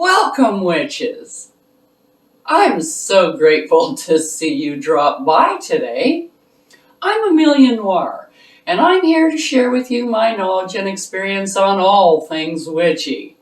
Welcome, witches! I'm so grateful to see you drop by today. I'm Amelia Noir, and I'm here to share with you my knowledge and experience on all things witchy.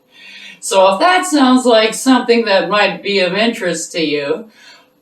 So if that sounds like something that might be of interest to you,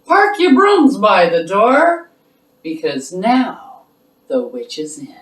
park your brooms by the door, because now the witch is in.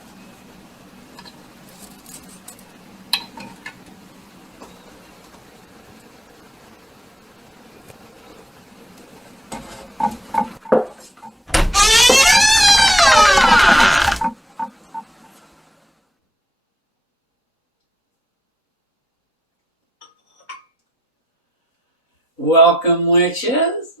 Welcome, witches!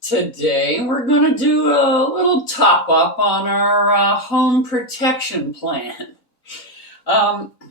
Today we're going to do a little top up on our home protection plan.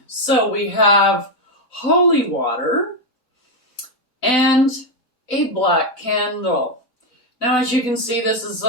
So we have holy water and a black candle. Now, as you can see, this is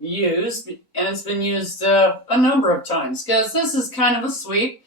used, and it's been used a number of times, because this is kind of a sweep.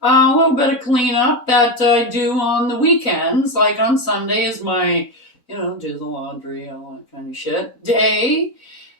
A little bit of cleanup that I do on the weekends, like on Sunday is my, do the laundry, all that kind of shit, day.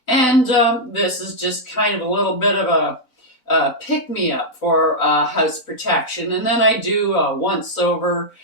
And this is just kind of a little bit of a pick-me-up for house protection. And then I do once over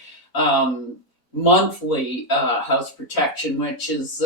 monthly house protection, which is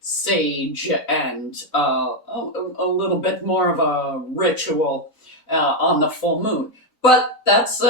sage and a little bit more of a ritual on the full moon. But that's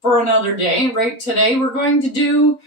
for another day. Right today, we're going to do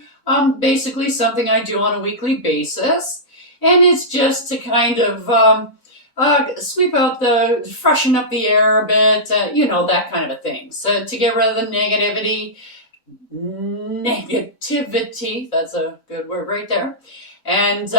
basically something I do on a weekly basis, and it's just to kind of sweep out freshen up the air a bit, that kind of a thing. So to get rid of the negativity, that's a good word right there, and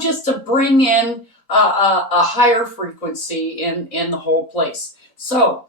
just to bring in a higher frequency in the whole place. So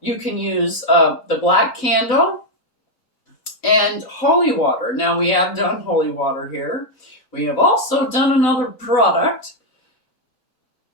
you can use the black candle and holy water. Now, we have done holy water here. We have also done another product,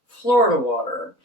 Florida water.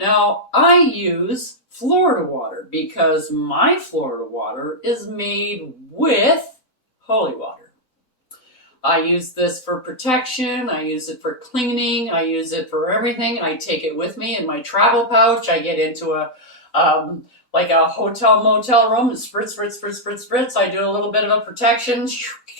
Now, I use Florida water because my Florida water is made with holy water. I use this for protection. I use it for cleaning. I use it for everything. I take it with me in my travel pouch. I get into a hotel motel room and spritz. I do a little bit of a protection,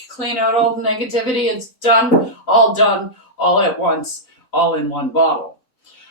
clean out all the negativity. It's done all at once, all in one bottle.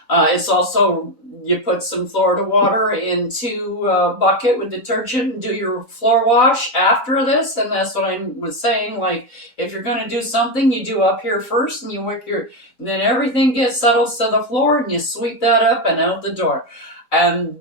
It's also, you put some Florida water into a bucket with detergent and do your floor wash after this. And that's what I was saying. Like, if you're going to do something, you do up here first and you work and then everything settles to the floor and you sweep that up and out the door. And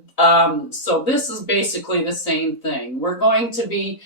so this is basically the same thing. We're going to be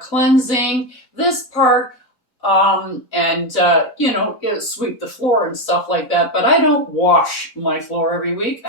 cleansing this part and sweep the floor and stuff like that. But I don't wash my floor every week.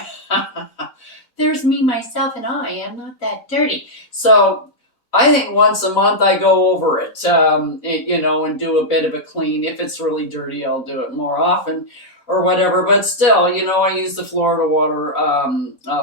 There's me, myself, and I am not that dirty. So I think once a month I go over it, and do a bit of a clean. If it's really dirty, I'll do it more often or whatever. But still, I use the Florida water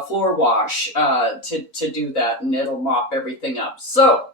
floor wash to do that, and it'll mop everything up. So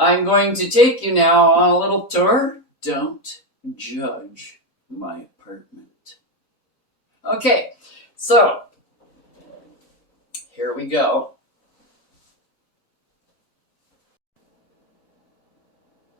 I'm going to take you now on a little tour. Don't judge my apartment. Okay, so here we go.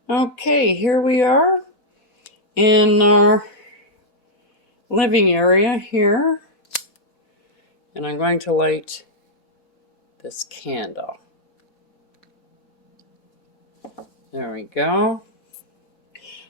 Okay, here we are in our living area here, and I'm going to light this candle. There we go.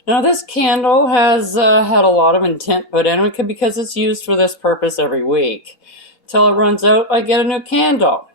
Now, this candle has had a lot of intent put into it because it's used for this purpose every week. Till it runs out, I get a new candle.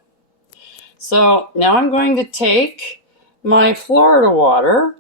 So now I'm going to take my Florida water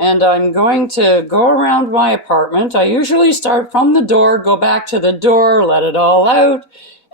and I'm going to go around my apartment. I usually start from the door, go back to the door, let it all out,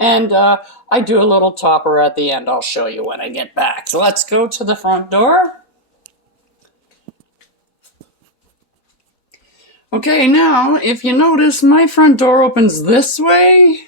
And I do a little topper at the end. I'll show you when I get back. So let's go to the front door. Okay, now if you notice, my front door opens this way.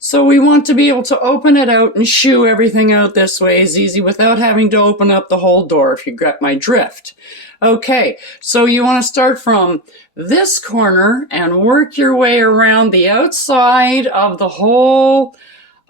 So we want to be able to open it out and shoo everything out this way is easy without having to open up the whole door, if you get my drift. Okay, so you want to start from this corner and work your way around the outside of the whole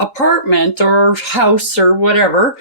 apartment or house or whatever.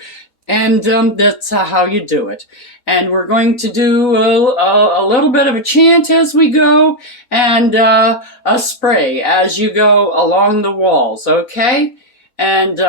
And that's how you do it. And we're going to do a little bit of a chant as we go and a spray as you go along the walls, okay? And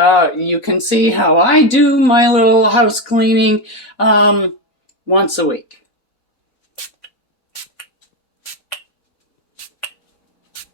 you can see how I do my little house cleaning once a week.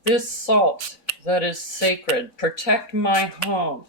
This salt that is sacred, protect my home.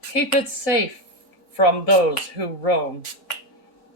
Keep it safe from those who roam.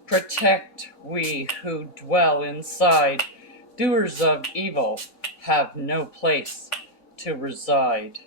Protect we who dwell inside. Doers of evil have no place to reside.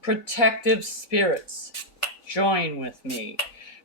Protective spirits, join with me.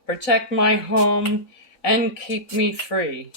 Protect my home and keep me free.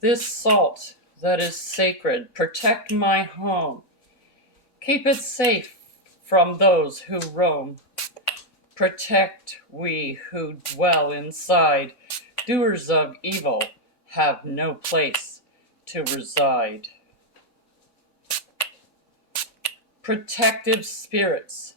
This salt that is sacred, protect my home. Keep it safe from those who roam. Protect we who dwell inside. Doers of evil have no place to reside. Protective spirits,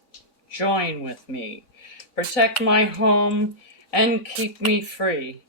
join with me. Protect my home and keep me free.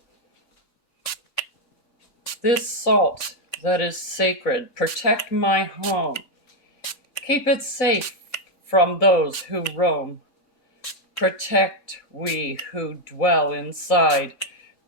This salt that is sacred, protect my home. Keep it safe from those who roam. Protect we who dwell inside.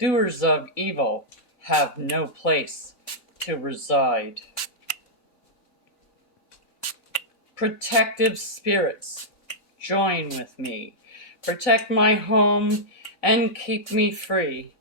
Doers of evil have no place to reside. Protective spirits, join with me. Protect my home and keep me free.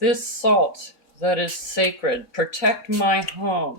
This salt that is sacred, protect my home.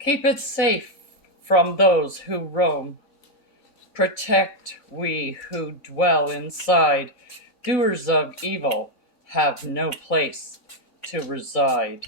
Keep it safe from those who roam. Protect we who dwell inside. Doers of evil have no place to reside.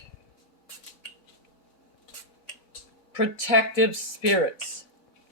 Protective spirits,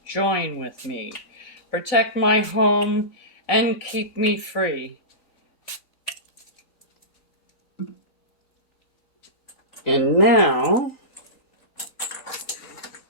join with me. Protect my home and keep me free. And now,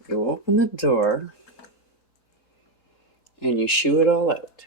you open the door and you shoo it all out.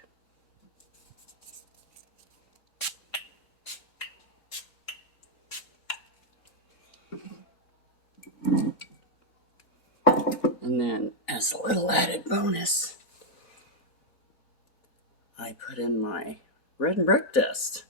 And then, as a little added bonus, I put in my red brick dust.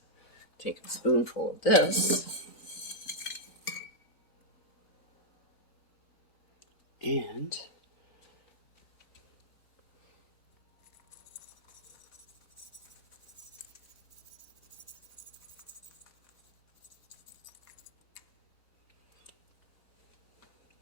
Take a spoonful of this. And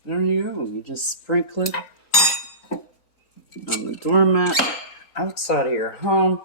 there you go. You just sprinkle it on the doormat outside of your home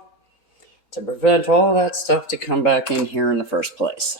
to prevent all that stuff to come back in here in the first place.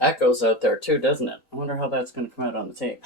That goes out there too, doesn't it? I wonder how that's going to come out on the tape.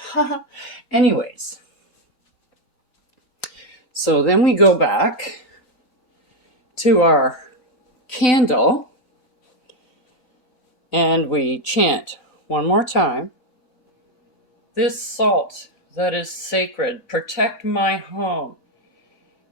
Anyways, so then we go back to our candle and we chant one more time. This salt that is sacred, protect my home.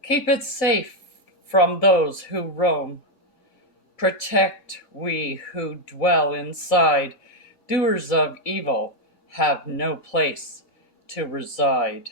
Keep it safe from those who roam. Protect we who dwell inside. Doers of evil have no place to reside.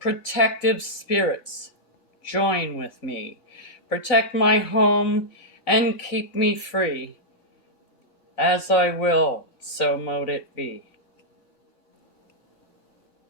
Protective spirits, join with me. Protect my home and keep me free. As I will, so mote it be.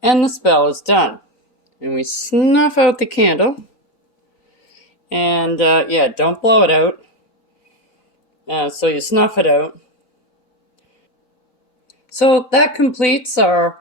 And the spell is done. And we snuff out the candle. And yeah, don't blow it out. So you snuff it out. So that completes our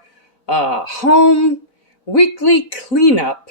home weekly cleanup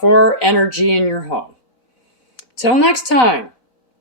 for energy in your home. Till next time,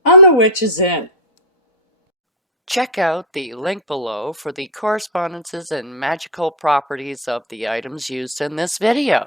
on The Witch's Inn. Check out the link below for the correspondences and magical properties of the items used in this video.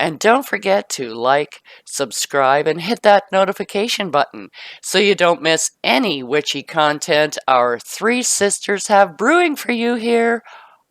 And don't forget to like, subscribe, and hit that notification button so you don't miss any witchy content our three sisters have brewing for you here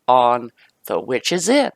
on The Witch's Inn.